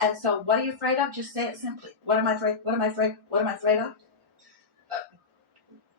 And so what are you afraid of? Just say it simply. What am I afraid? What am I afraid? What am I afraid of?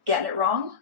Getting it wrong?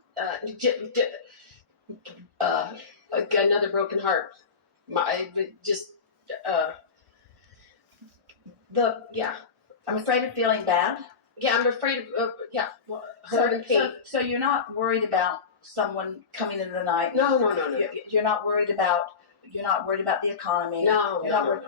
Another broken heart. I'm afraid of feeling bad. Yeah, I'm afraid of hurt and pain. So you're not worried about someone coming in the night. No. You're not worried about. You're not worried about the economy. No. You're not worried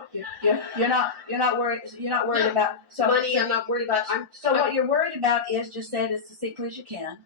about money. I'm not worried about. What you're worried about is, just say it as succinctly as you can.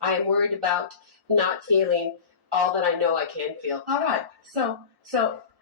I am worried about not feeling all that I know I can feel. All right. So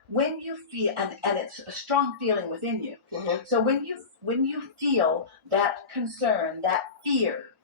when you feel, and it's a strong feeling within you. Mm-hmm. So when you feel that concern, that fear,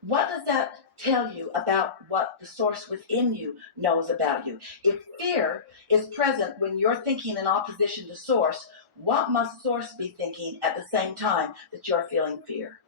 what does that tell you about what the source within you knows about you? If fear is present when you're thinking in opposition to source, what must source be thinking at the same time that you're feeling fear?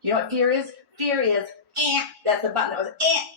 You know what fear is? Fear is, that's the button that was,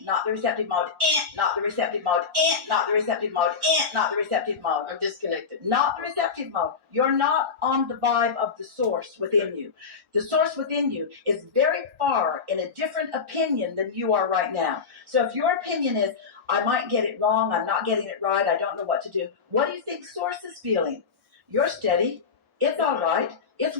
not the receptive mode, not the receptive mode, not the receptive mode, not the receptive mode. I'm disconnected. Not the receptive mode. You're not on the vibe of the source within you. The source within you is very far in a different opinion than you are right now. So if your opinion is, I might get it wrong, I'm not getting it right, I don't know what to do, what do you think source is feeling? You're steady. It's all right. It's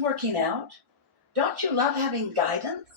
working out. Don't you love having guidance?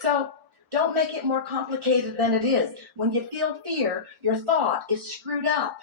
So don't make it more complicated than it is. When you feel fear, your thought is screwed up.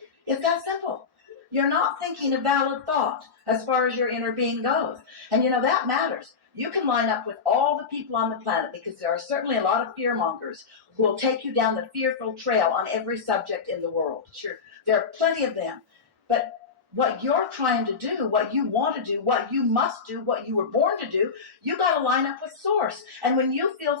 It's that simple. You're not thinking a valid thought as far as your inner being goes. And that matters. You can line up with all the people on the planet, because there are certainly a lot of fear mongers who will take you down the fearful trail on every subject in the world. Sure. There are plenty of them. But what you're trying to do, what you want to do, what you must do, what you were born to do, you got to line up with source. And when you feel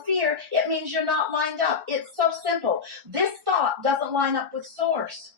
fear, it means you're not lined up. It's so simple. This thought doesn't line up with source.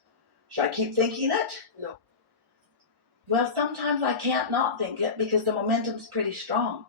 Should I keep thinking it? No. Well, sometimes I can't not think it because the momentum's pretty strong.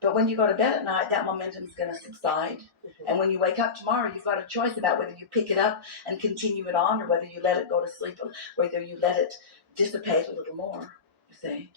But when you go to bed at night, that momentum's going to subside. Mm-hmm. And when you wake up tomorrow, you've got a choice about whether you pick it up and continue it on, or whether you let it go to sleep, or whether you let it dissipate a little more, you see.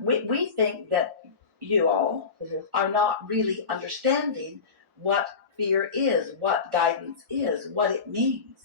We think that you all are not really understanding what fear is, what guidance is, what it means.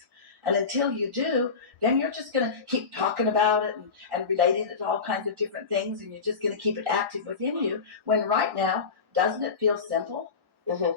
And until you do, then you're just going to keep talking about it and relating it to all kinds of different things, and you're just going to keep it active within you, when right now, doesn't it feel simple? Mm-hmm.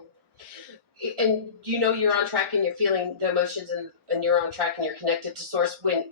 And you're on track and you're feeling the emotions, and you're on track and you're connected to source. When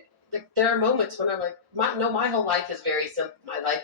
there are moments when I'm like, my whole life is very simple. My life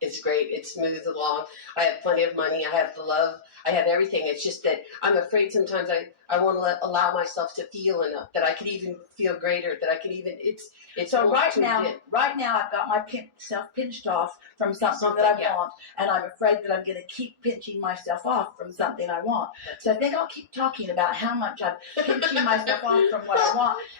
is great. It's smooth along. I have plenty of money. I have the love. I have everything. It's just that I'm afraid sometimes I want to allow myself to feel enough that I could even feel greater, that I can even, it's so right now I've got myself pinched off from something that I want, and I'm afraid that I'm going to keep pinching myself off from something I want. So I think I'll keep talking about how much I'm pinching myself off from what I want.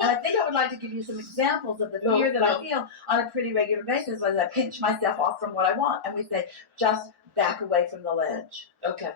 And I think I would like to give you some examples of the fear that I feel on a pretty regular basis as I pinch myself off from what I want. And we say, just back away from the ledge. Okay.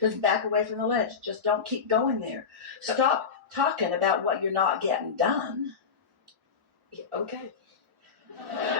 Just back away from the ledge. Just don't keep going there. Stop talking about what you're not getting done. Yeah, okay.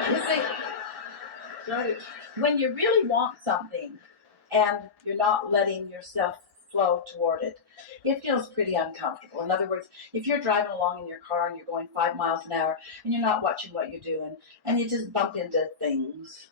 You see, when you really want something and you're not letting yourself flow toward it, it feels pretty uncomfortable. In other words, if you're driving along in your car and you're going 5 miles an hour and you're not watching what you're doing and you just bump into things,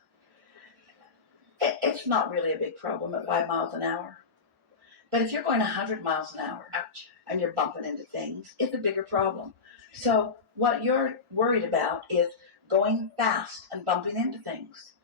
it's not really a big problem at 5 miles an hour. But if you're going 100 miles an hour and you're bumping into things, it's a bigger problem. So what you're worried about is going fast and bumping into things.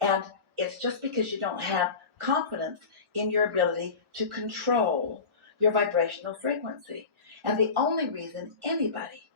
And it's just because you don't have confidence in your ability to control your vibrational frequency. And the only reason anybody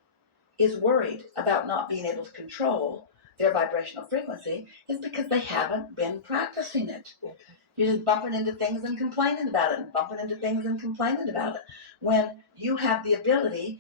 is worried about not being able to control their vibrational frequency is because they haven't been practicing it. Okay. You're just bumping into things and complaining about it, and bumping into things and complaining about it. When you have the ability,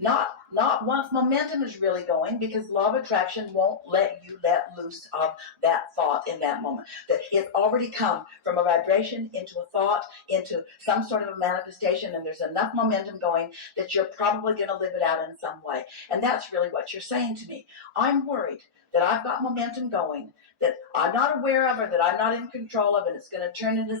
not not once momentum is really going, because law of attraction won't let you let loose of that thought in that moment. That it's already come from a vibration into a thought, into some sort of a manifestation, and there's enough momentum going that you're probably going to live it out in some way. And that's really what you're saying to me. I'm worried that I've got momentum going that I'm not aware of or that I'm not in control of, and it's going to turn into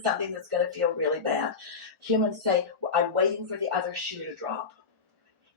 something that's going to feel really bad. Humans say, I'm waiting for the other shoe to drop.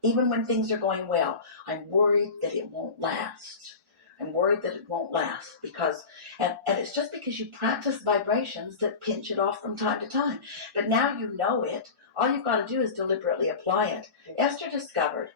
Even when things are going well, I'm worried that it won't last. I'm worried that it won't last because, and it's just because you practice vibrations that pinch it off from time to time. But now you know it. All you've got to do is deliberately apply it. Esther discovered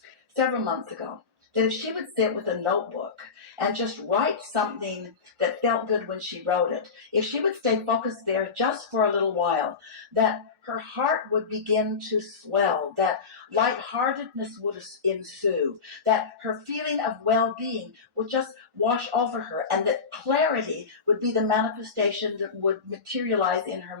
several months ago that if she would sit with a notebook and just write something that felt good when she wrote it, if she would stay focused there just for a little while, that her heart would begin to swell, that lightheartedness would ensue, that her feeling of well-being would just wash over her, and that clarity would be the manifestation that would materialize in her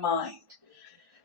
mind.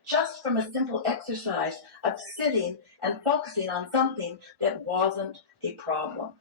Just from a simple exercise of sitting and focusing on something that wasn't a problem.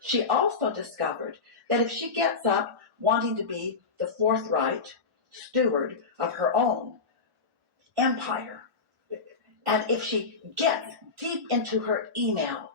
She also discovered that if she gets up wanting to be the forthright steward of her own empire, and if she gets deep into her email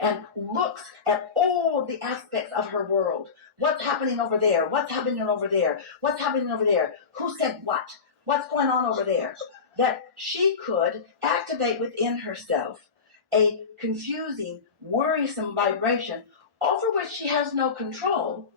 and looks at all the aspects of her world, what's happening over there, what's happening over there, what's happening over there, who said what, what's going on over there, that she could activate within herself a confusing, worrisome vibration over which she has no control,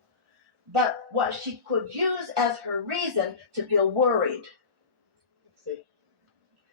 but what she could use as her reason to feel worried.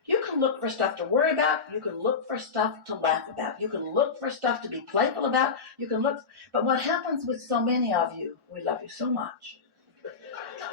You can look for stuff to worry about. You can look for stuff to laugh about. You can look for stuff to be playful about. You can look, but what happens with so many of you, we love you so much.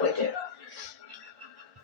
We do.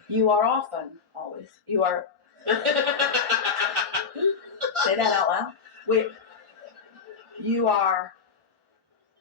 You are often, always, you are, say that out loud. You are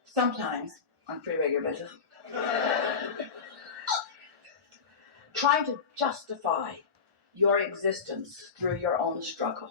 sometimes, on a pretty regular basis, trying to justify your existence through your own struggle.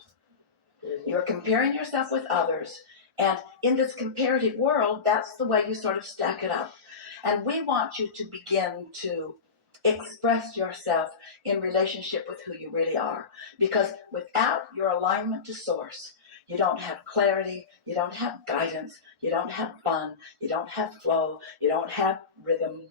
You're comparing yourself with others, and in this comparative world, that's the way you sort of stack it up. And we want you to begin to express yourself in relationship with who you really are, because without your alignment to source, you don't have clarity, you don't have guidance, you don't have fun, you don't have flow, you don't have rhythm,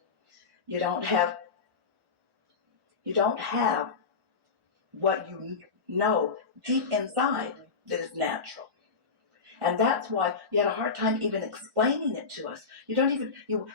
you don't have what you know deep inside that is natural. And that's why you had a hard time even explaining it to us.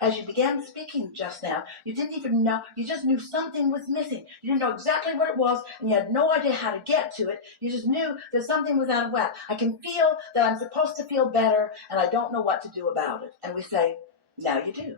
As you began speaking just now, you didn't even know, you just knew something was missing. You didn't know exactly what it was, and you had no idea how to get to it. You just knew that something was out of whack. I can feel that I'm supposed to feel better, and I don't know what to do about it. And we say, now you do.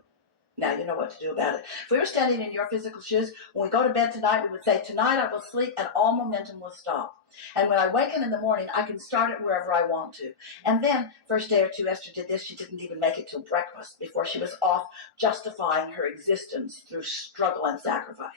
Now you know what to do about it. If we were standing in your physical shoes, when we go to bed tonight, we would say, tonight I will sleep and all momentum will stop. And when I waken in the morning, I can start it wherever I want to. And then, first day or two, Esther did this. She didn't even make it till breakfast before she was off justifying her existence through struggle and sacrifice.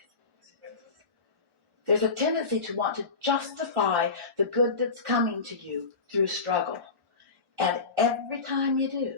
There's a tendency to want to justify the good that's coming to you through struggle. And every time you do,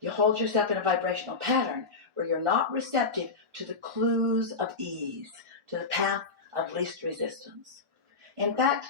you hold yourself in a vibrational pattern where you're not receptive to the clues of ease, to the path of least resistance. In fact,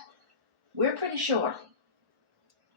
we're pretty sure,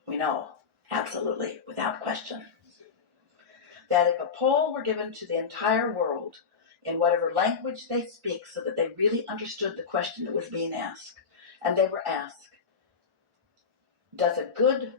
we know, absolutely, without question, that if a poll were given to the entire world in whatever language they speak so that they really understood the question that was being asked, and they were asked, does a good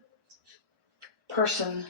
person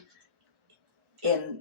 in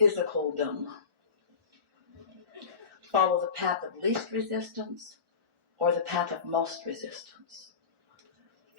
physicaldom follow the path of least resistance or the path of most resistance?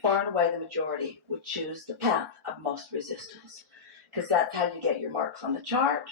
Far and away the majority would choose the path of most resistance, because that's how you get your marks on the chart.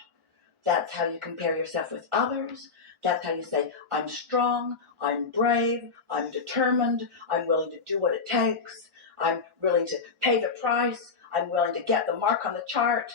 That's how you compare yourself with others. That's how you say, I'm strong, I'm brave, I'm determined, I'm willing to do what it takes, I'm willing to pay the price, I'm willing to get the mark on the chart.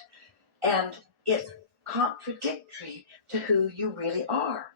And it's contradictory to who you really are.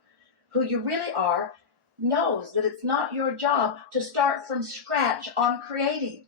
Who you really are knows that it's not your job to start from scratch on creating.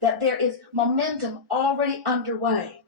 that there is momentum already underway,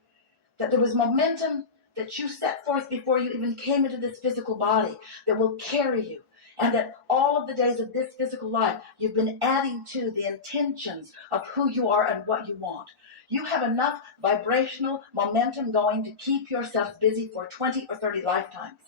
that there was momentum that you set forth before you even came into this physical body that will carry you, and that all of the days of this physical life you've been adding to the intentions of who you are and what you want. You have enough vibrational momentum going to keep yourself busy for 20 or 30 lifetimes.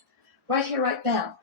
Right here, right now.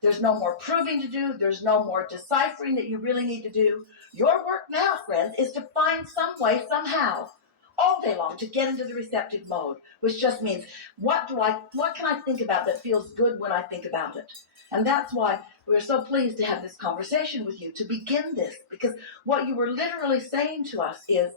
There's no more proving to do. There's no more deciphering that you really need to do. Your work now, friends, is to find some way, somehow, all day long, to get into the receptive mode, which just means, what can I think about that feels good when I think about it? And that's why we're so pleased to have this conversation with you, to begin this, because what you were literally saying to us is,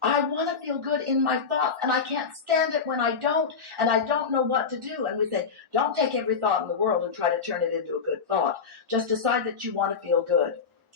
I want to feel good in my thoughts, and I can't stand it when I don't, and I don't know what to do. And we say, don't take every thought in the world and try to turn it into a good thought. Just decide that you want to feel good,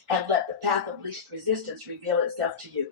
and let the path of least resistance reveal itself to you.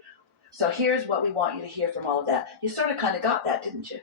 So here's what we want you to hear from all of that. You sort of kind of got that, didn't you?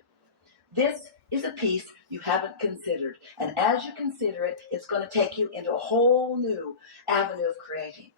This is a piece you haven't considered, and as you consider it, it's going to take you into a whole new avenue of creating.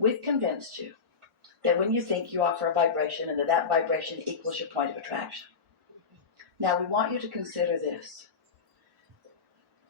We've convinced you that when you think, you offer a vibration, and that vibration equals your point of attraction. Now we want you to consider this.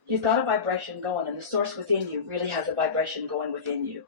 You've got a vibration going, and the source within you really has a vibration going within you.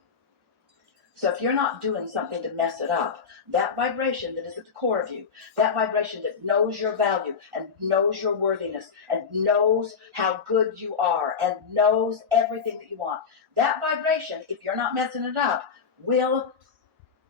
So if you're not doing something to mess it up, that vibration that is at the core of you, that vibration that knows your value and knows your worthiness and knows how good you are and knows everything that you want, that vibration, if you're not messing it up, will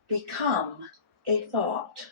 become a thought.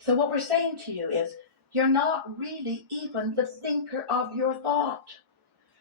So what we're saying to you is, you're not really even the thinker of your thought.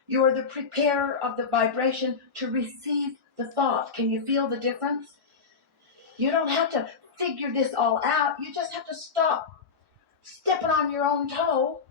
You are the preparer of the vibration to receive the thought. Can you feel the difference? You don't have to figure this all out. You just have to stop stepping on your own toe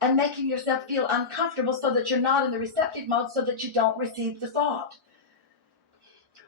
and making yourself feel uncomfortable so that you're not in the receptive mode, so that you don't receive the thought.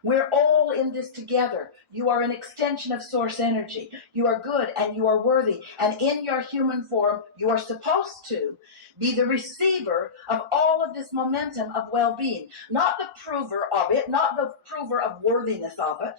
We're all in this together. You are an extension of source energy. You are good and you are worthy. And in your human form, you are supposed to be the receiver of all of this momentum of well-being. Not the prover of it, not the prover of worthiness of it.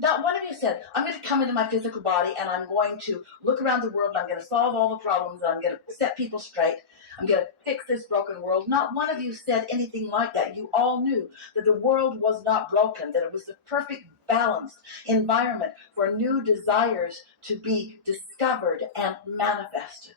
Not one of you said, I'm going to come into my physical body and I'm going to look around the world and I'm going to solve all the problems and I'm going to set people straight. I'm going to fix this broken world. Not one of you said anything like that. You all knew that the world was not broken, that it was the perfect balanced environment for new desires to be discovered and manifested.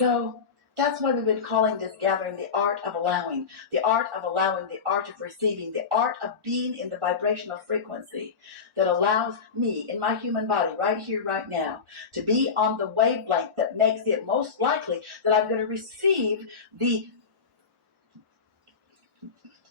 So that's why we've been calling this gathering the art of allowing, the art of allowing, the art of receiving, the art of being in the vibrational frequency that allows me in my human body right here, right now, to be on the wavelength that makes it most likely that I'm going to receive the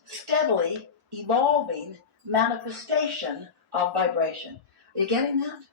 steadily evolving manifestation of vibration. Are you getting that?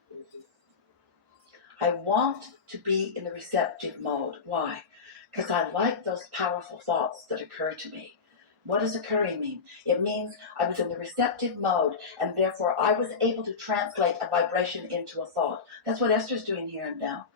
I want to be in the receptive mode. Why? Because I like those powerful thoughts that occur to me. What does occurring mean? It means I was in the receptive mode, and therefore I was able to translate a vibration into a thought. That's what Esther's doing here and now.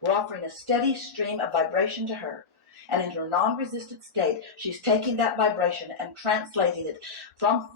We're offering a steady stream of vibration to her. And in her non-resistant state, she's taking that vibration and translating it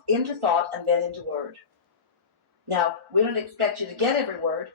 into thought and then into word. Now, we don't expect you to get every word,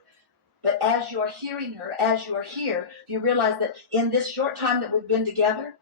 but as you're hearing her, as you're here, you realize that in this short time that we've been together,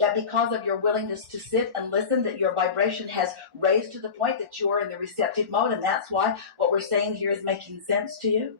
that because of your willingness to sit and listen, that your vibration has raised to the point that you are in the receptive mode, and that's why what we're saying here is making sense to you.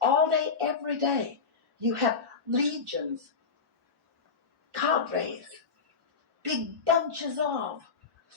All day, every day, you have legions, cadres, big bunches of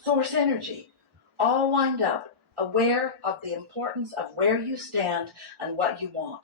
source energy, all lined up, aware of the importance of where you stand and what you want,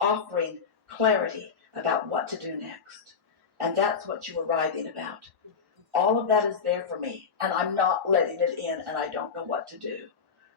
offering clarity about what to do next. And that's what you were writing about. All of that is there for me, and I'm not letting it in, and I don't know what to do.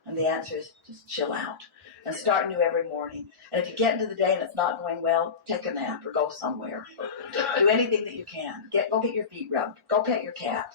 And the answer is just chill out and start new every morning. And if you get into the day and it's not going well, take a nap or go somewhere. Or do anything that you can. Go get your feet rubbed. Go pet your cat.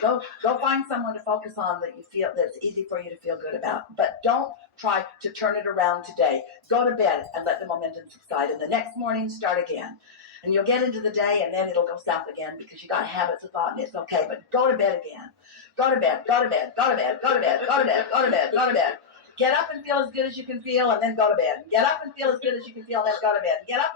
Go find someone to focus on that you feel that's easy for you to feel good about. But don't try to turn it around today. Go to bed and let the momentum subside. And the next morning, start again. And you'll get into the day, and then it'll go south again because you got habits of thought, and it's okay. But go to bed again. Go to bed. Go to bed. Go to bed. Go to bed. Go to bed. Go to bed. Go to bed. Get up and feel as good as you can feel, and then go to bed. Get up and feel as good as you can feel, and then go to bed. Get up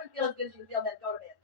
and feel as good as you can feel, and then go to bed.